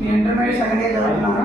నేను intermediate second year చదువుతున్నాను.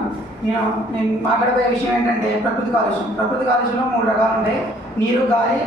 నేను మాట్లాడబోయే విషయం ఏంటంటే ప్రకృతి కాలుష్యం. ప్రకృతి కాలుష్యంలో 3 రకాలు ఉంటాయి: నీరు, గాలి,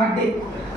మట్టి.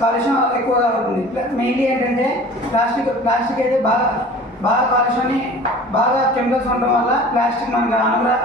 కాలుష్యం ఎక్కువగా అవుతుంది. మెయిన్లీ ఏంటంటే ప్లాస్టిక్ అయితే బాగా కాలుష్యాన్ని బాగా కెమికల్స్ ఉండడం వల్ల ప్లాస్టిక్ మనకు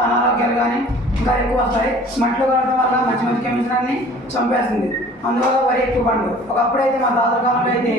అనారోగ్యాలు కానీ ఇంకా ఎక్కువ వస్తాయి. మట్టిలో కలవడం వల్ల మంచి కెమికల్స్ అన్ని చంపేస్తుంది. అందువల్ల వరి ఎక్కువ పండు. ఒకప్పుడైతే మా తాతల కాలంలో అయితే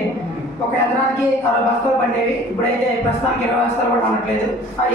ఒక ఎకరానికి 60 బస్తాలు పండేవి. ఇప్పుడైతే ప్రస్తుతానికి 20 బస్తాలు కూడా పండట్లేదు.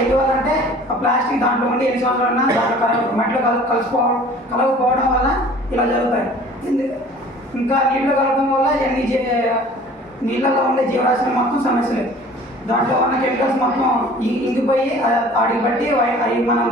ఎందువల్లంటే ఆ ప్లాస్టిక్ దాంట్లో ఉండి ఎన్ని సంవత్సరాలున్నా దాంట్లో మట్టిలో కలవకపోవడం వల్ల ఇలా జరుగుతాయి. ఇంకా నీళ్ళు కలపడం వల్ల నీళ్ళలో ఉండే జీవరాశులు మొత్తం సమస్యలు. దాంట్లో ఉన్న కెమికల్స్ మొత్తం ఇంగిపోయి వాటికి బట్టి అవి మనం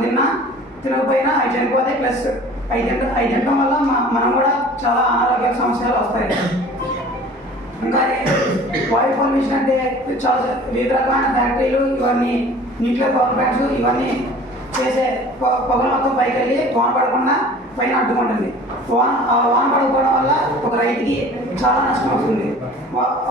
తినకపోయినా అవి చనిపోతాయి. ప్లస్ అవి తినడం వల్ల మనం కూడా చాలా అనారోగ్య సమస్యలు వస్తాయి. ఇంకా వాయు పొల్యూషన్ అంటే చాలా వివిధ రకమైన ఫ్యాక్టరీలు ఇవన్నీ న్యూక్లియర్ పవర్ ప్లాంట్స్ ఇవన్నీ చేసే పొగలు మొత్తం పైకి వెళ్ళి వాన పడకుండా పైన అడ్డుకుంటుంది. వాన పడకపోవడం వల్ల ఒక రైతుకి చాలా నష్టం వస్తుంది.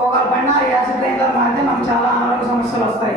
ఒక పైన యాసిడ్ రైన్ మారితే మనకు చాలా అనారోగ్య సమస్యలు వస్తాయి.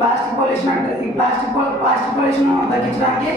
ప్లాస్టిక్ పొల్యూషన్ అంటే ఈ ప్లాస్టిక్ పొల్యూషన్ తగ్గించడానికి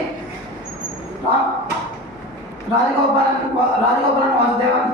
రాజగోపాలన్ వాసుదేవన్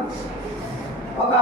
ఒక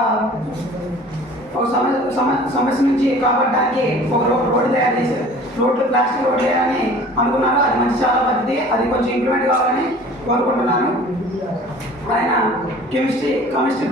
సమస్య నుంచి కాపాడడానికి ఒక రోడ్డు తయారు చేశారు. ప్లాస్టిక్ రోడ్డు వేయాలని అనుకున్నారు. అది చాలా పద్ధతి. అది కొంచెం ఇంప్లిమెంట్ కావాలని కోరుకుంటున్నాను. ఆయన కెమిస్ట్రీ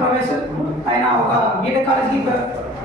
ప్రొఫెసర్. ఆయన ఒక బీటెక్ కాలేజ్కి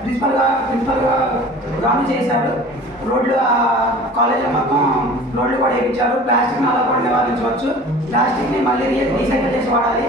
ప్రిన్సిపల్గా గాను చేశారు. రోడ్లు కాలేజీలో మొత్తం రోడ్లు కూడా వేయించారు. ప్లాస్టిక్ని అలా కూడా నివారించవచ్చు. ప్లాస్టిక్ని మళ్ళీ రీసైకిల్ చేసి వాడాలి.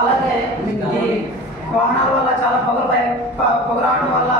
అలాగే ఈ వాహనాల వల్ల చాలా పొగ రావడం వల్ల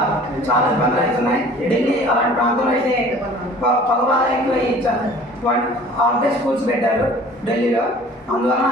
చాలా ఇబ్బందులు అవుతున్నాయి. ఢిల్లీ అలాంటి ప్రాంతంలో అయితే పొగ బాగా ఎక్కువ ఆర్డే స్కూల్స్ పెట్టారు ఢిల్లీలో. అందువలన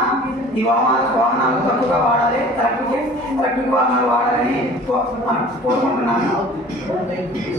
ఈ వాహనాలు తక్కువగా వాడాలి. ఎలక్ట్రిక్ వాహనాలు వాడాలని కోరుకుంటున్నాను.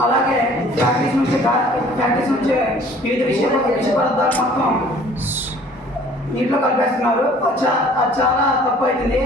అలాగే ఫ్యాక్టరీస్ నుంచి వివిధ విష పదార్థాలు మొత్తం నీటిలో కలిపేస్తున్నారు. అది చాలా తప్పు అవుతుంది.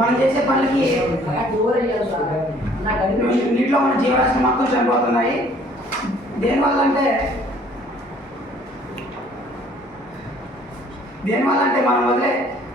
మనం చేసే పనులకి నీటిలో ఉన్న జీవరాశులు మొత్తం చనిపోతున్నాయి. దేనివల్ల అంటే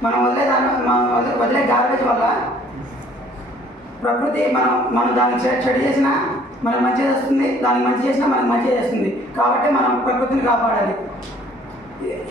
మనం వదిలే గార్బేజ్ వల్ల ప్రకృతి మనం దానికి చెడు చేసినా మనకు మంచి చేస్తుంది, దానికి మంచి చేసినా మనకు మంచి చేస్తుంది. కాబట్టి మనం ప్రకృతిని కాపాడాలి.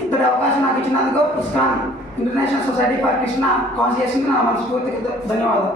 ఇంతటి అవకాశం నాకు ఇచ్చినందుకు ISKCON international society for Krishna కాన్షియస్కి నా మనస్ఫూర్తికి ధన్యవాదాలు.